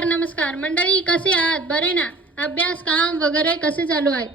नमस्कार मंडळी, कसे आहात? बरे ना? अभ्यास काम वगैरे कसे चालू आहे?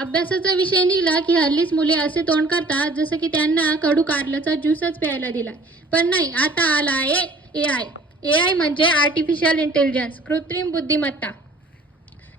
अभ्यासाचा विषय निघाला की हल्लीच मुले असे तोंड करतात जसं की त्यांना कडू कारल्याचा ज्यूसच प्यायला दिलाय. पण नाही, आता आला आहे एआय. एआय म्हणजे आर्टिफिशियल इंटेलिजन्स, कृत्रिम बुद्धिमत्ता.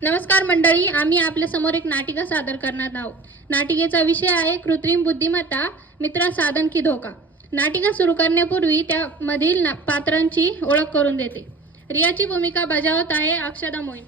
नमस्कार मंडळी, आम्ही आपल्या समोर एक नाटिका सादर करणार आहोत. नाटिकेचा विषय आहे कृत्रिम बुद्धिमत्ता, मित्र साधन की धोका. नाटिका सुरू करण्यापूर्वी त्यामधील पात्रांची ओळख करून देते. रियाची भूमिका बजावत आहे अक्षदा मोईन.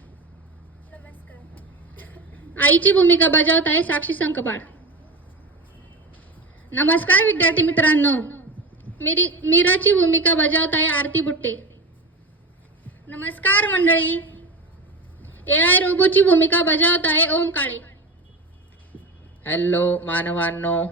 आईची भूमिका बजावत आहे साक्षी संकपाळ. नमस्कार विद्यार्थी मित्रांनो. मीराची भूमिका बजावत आहे आरती बुट्टे. नमस्कार मंडळी. एआय रोबोची भूमिका बजावत आहे ओम काळे. हॅलो मानवांनो.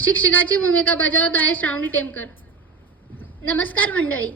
शिक्षकाची भूमिका बजावत आहे श्रावणी टेमकर. नमस्कार मंडळी.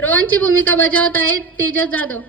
रोहनची भूमिका बजावत आहे तेजस जाधव.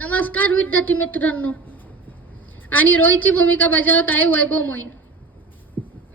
नमस्कार विद्यार्थी मित्रांनो. आणि रोहितची भूमिका बजावत आहे वैभव मोईन.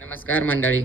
नमस्कार मंडळी.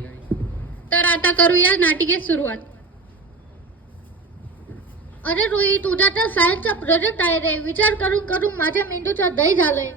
तर आता करूया नाटिकेत सुरुवात. अरे रोहित, तुझा तर सायन्सचा प्रोजेक्ट आहे रे. विचार करून करून माझ्या मेंदूचा दही झालंय.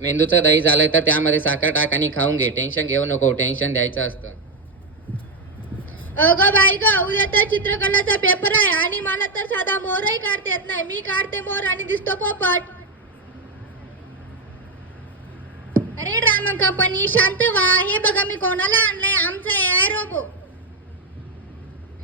मेंदूचं दही झालंय तर त्यामध्ये साखर टाक आणि खाऊन घे. टेन्शन घेऊ नको, टेन्शन द्यायचं असतं. अगं बाई ग, उद्या तर चित्रकलाचा पेपर आहे आणि मला तर साधा मोरही काढता येत नाही. मी काढते मोर आणि दिसतो पोपट. अरे ड्रामा कंपनी, शांत व्हा. हे बघा मी कोणाला आणलंय, आमचा एआय रोबो.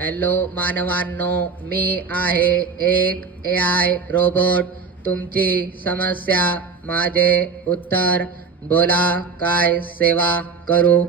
हॅलो मानवांनो, मी आहे एक एआय रोबोट. तुमची समस्या माझे उत्तर. बोला, काय सेवा करू?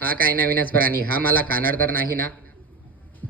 हा काय नवीनच प्राणी? हा मला खाणार तर नाही ना?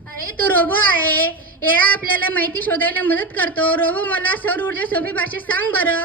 अरे तो रोबो आहे. एआय आपल्याला माहिती शोधायला मदत करतो. रोबो, मला सौर ऊर्जा सोपी भाषेत सांग बरं.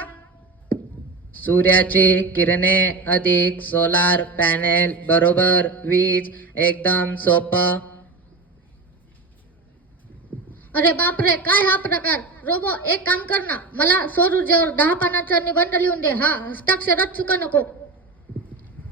सूर्याची किरणे अधिक सोलार पॅनेल बरोबर वीज. एकदम सोपं. अरे बापरे, काय हा प्रकार? रोबो, एक काम कर ना, मला सौर ऊर्जेवर 10 पानांचा निबंध लिहून दे. हा हस्ताक्षरात चुका नको.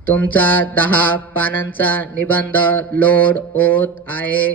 तुमचा 10 पानांचा निबंध लोड होत आहे.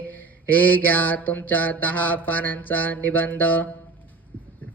हे घ्या तुमचा 10 पानांचा निबंध.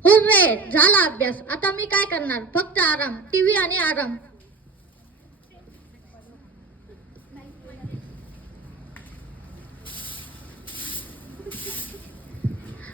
हो रे, झाला अभ्यास. आता मी काय करणार? फक्त आराम, टीव्ही आणि आराम.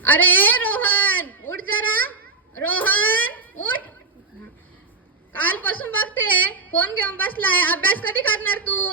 अरे रोहन, उठ जरा. रोहन उठ. कालपासून बघते फोन घेऊन बसलाय. अभ्यास कधी करणार तू?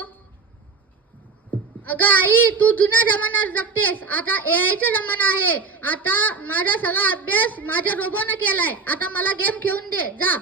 अगं आई, तू जुन्या जमान्यात जगतेस. आता एआयचा जमाना आहे. आता माझा सगळा अभ्यास माझ्या रोबोने केलाय. आता मला गेम खेळून दे, जा.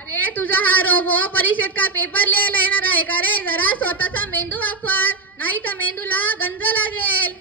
अरे तुझा हा रोबो परीक्षेत का पेपर लिहायला येणार आहे का रे? जरा स्वतःचा मेंदू वापर, नाही तर मेंदूला गंज लागेल.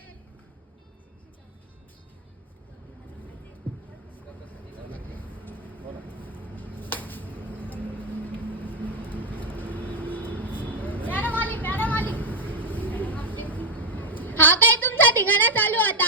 हा काय तुमचा धिंगाणा चालू आता?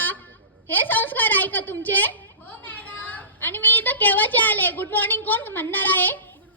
हे संस्कार आहे का तुमचे? हो मॅडम. आणि मी इथं केव्हाचे आले? गुड मॉर्निंग कोण म्हणणार आहे?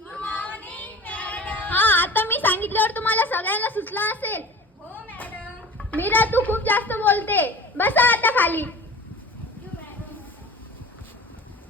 Good morning madam. हा, आता मी सांगितल्यावर तुम्हाला सगळ्यांना सुचला असेल. हो मॅडम. मीरा, तू खूप जास्त बोलते. बसा आता खाली.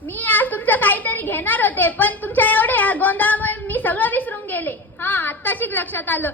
मी आज तुमचं काहीतरी घेणार होते, पण तुमच्या एवढ्या गोंधळामुळे मी सगळं विसरून गेले. हा, आत्ताशी लक्षात आलं.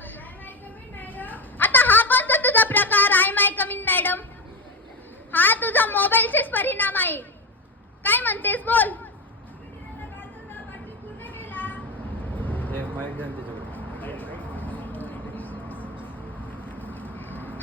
आता हा कोणता तुझा प्रकार? I may come in madam. हा तुझा मोबाईलचेच परिणाम आहे. काय म्हणतेस, बोल.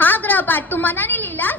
हा ग्रहपाठ तू मनाने लिहिलास?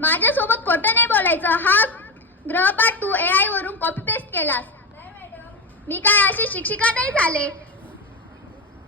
माझ्यासोबत खोटं नाही बोलायचं. हा ग्रहपाठ तू एआय वरून कॉपी पेस्ट केलास. मी काय अशी शिक्षिका नाही झाले.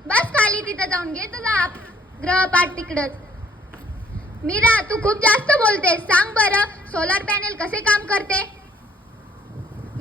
बस खाली, तिथं जाऊन घे तुझा ग्रहपाठ तिकडच. मीरा, तू खूप जास्त बोलते. सांग बरं, सोलार पॅनेल कसे काम करते?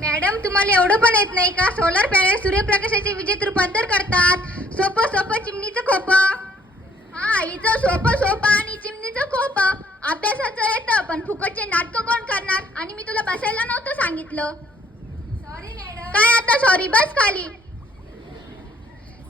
मॅडम, तुम्हाला एवढं पण येत नाही का? सोलर पॅनेल सूर्यप्रकाशाचे विजेत रूपांतर करतात. सोपं सोपं चिमणीचं खोपं. हा, हिचं सोपं आणि चिमणीचं खोप. अभ्यासाचं येतं, पण फुकटचे नाटकं कोण करणार? आणि मी तुला बसायला नव्हतं सांगितलं. Sorry madam. काय आता सॉरी? बस खाली.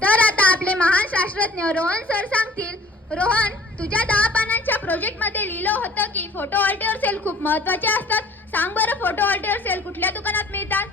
तर आता आपले महान शास्त्रज्ञ रोहन सर सांगतील रोहन, तुझ्या 10 पानांच्या प्रोजेक्ट मध्ये लिहिलं होतं की फोटोव्होल्टिक सेल खूप महत्वाचे असतात. सांग बरं, फोटोव्होल्टिक सेल कुठल्या दुकानात मिळतात?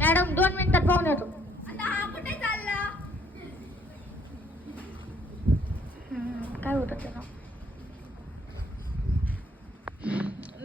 मॅडम 2 मिनिटात पाहून येतो. आता हा कुठे चालला? काय होतं त्याला?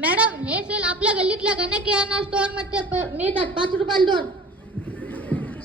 मॅडम, हे सेल आपल्या गल्लीतल्या गणेश किराणा स्टोअर मध्ये मिळतात. 5 रुपयाला 2.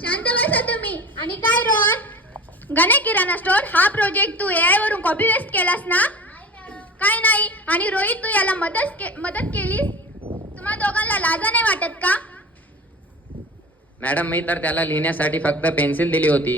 शांत बसा तुम्ही. आणि काय रोहन? गणेश किराणा स्टोअर हा प्रोजेक्ट तू AI वरून कॉपी पेस्ट केलास ना? काय नाही. आणि रोहित, तू याला मदत केलीस? तुम्हा दोघांना लाजा नाही वाटत का? मॅडम, मी तर त्याला लिहिण्यासाठी फक्त पेन्सिल दिली होती.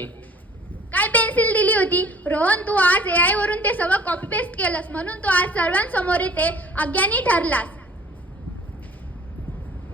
काय पेन्सिल दिली होती? रोहन, तू आज AI वरून ते सगळं कॉपी पेस्ट केलंस म्हणून तू आज सर्वांसमोर इथे अज्ञानी ठरलास.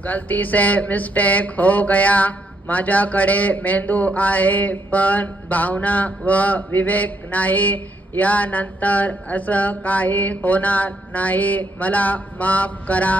गलती से मिस्टेक हो गया. माझ्याकडे मेंदू आहे पण भावना व विवेक नाही. यानंतर असं काही होणार नाही. मला माफ करा.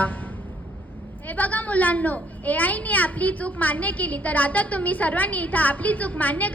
हे बघा मुलांनो, AI ने आपली चूक मान्य केली तर आता तुम्ही सर्वांनी इथं आपली चूक मान्य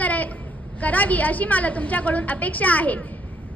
करावी अशी मला तुमच्याकडून अपेक्षा आहे.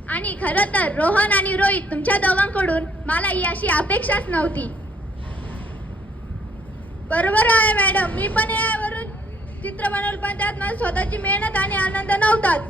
आणि खरं तर रोहन आणि रोहित, तुमच्या दोघांकडून मला ही अशी अपेक्षाच नव्हती. बरोबर आहे मॅडम, मी पण AI वरून चित्र बनवलं पण त्यात माझी स्वतःची मेहनत आणि आनंद नव्हताच.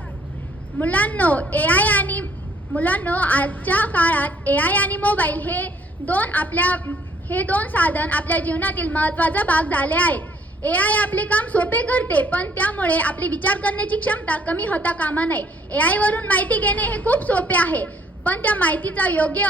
मुलांनो, आजच्या काळात AI आणि मोबाईल हे दोन साधन आपल्या जीवनातील महत्त्वाचा भाग झाले आहेत. AI आपले काम सोपे करते पण त्यामुळे आपली विचार करण्याची क्षमता कमी होता कामा नये. AI वरून माहिती घेणे हे खूप सोपे आहे पण त्या माहितीचा योग्य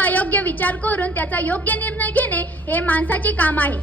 अयोग्य विचार करून त्याचा योग्य निर्णय घेणे हे माणसाचे काम आहे.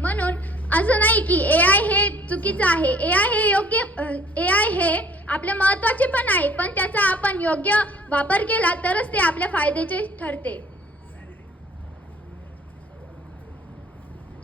म्हणून असं नाही की AI हे चुकीचं आहे. AI हे आपल्या महत्त्वाचे पण आहे पण त्याचा आपण योग्य वापर केला तरच ते आपल्या फायद्याचे ठरते.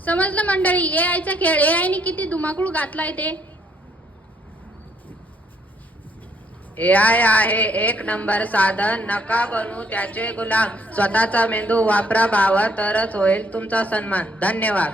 समजलं मंडळी, AI चा खेळ. AI ने किती धुमाकूळ घातलाय ते. AI आहे 1 नंबर साधन. नका बनू त्याचे गुलाम. स्वतःचा मेंदू वापरा भावा, तरच होईल तुमचा सन्मान. धन्यवाद.